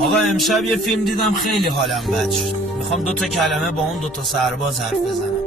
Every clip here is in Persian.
آقا امشب یه فیلم دیدم خیلی حالم بد شد. میخوام 2 کلمه با اون 2 سرباز حرف بزنم.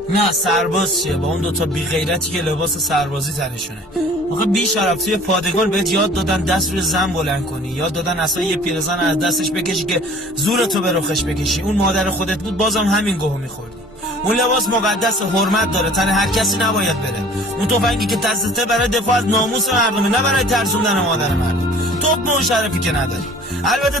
نه سرباز چیه، با اون 2 بی غیرتی که لباس سربازی تنشونه. آقا بی شرف توی پادگان بهت یاد دادن دست روی زن بلند کنی، یاد دادن اصلا یه پیرزن از دستش بکشی که زورتو به رخش بکشی. اون مادر خودت بود بازم همین گوهو میخوردی. اون لباس مقدس، حرمت داره، تن هر کسی نباید بره. اون تفنگی که دستته برای دفاع از ناموس مردمه، نه برای ترسوندن مادر مردم. تو به اون شرفی که نداری. البته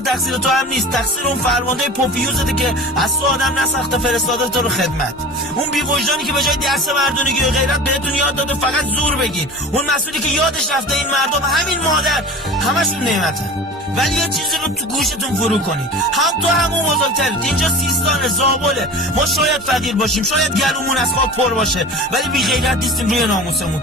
تقصیر تو هم نیست، تقصیر اون فرمانده پوفیوزته که از تو آدم نساخته فرستاده تو رو خدمت. اون بی وجدانی که به جای درس مردونگی و غیرت بهتون یاد داده فقط زور بگین. اون مسئولی که یادش رفته این مردم، همین مادر، همشون نعمتن. ولی یه چیزی رو تو گوشتون فرو کنید، هم تو همون بزرگترید. اینجا سیستان، زابله. ما شاید فقیر باشیم، شاید گلومون از خاک پر باشه، ولی بی غیرت نیستیم روی ناموسمون،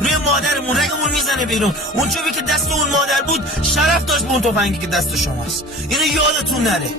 روی مادرمون. رگمون میزنه بیرون. اون چوبی که دست اون مادر بود شرف داشت به اون تفنگی که دست شماست. اینو یادتون نره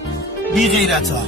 بی غیرت ها.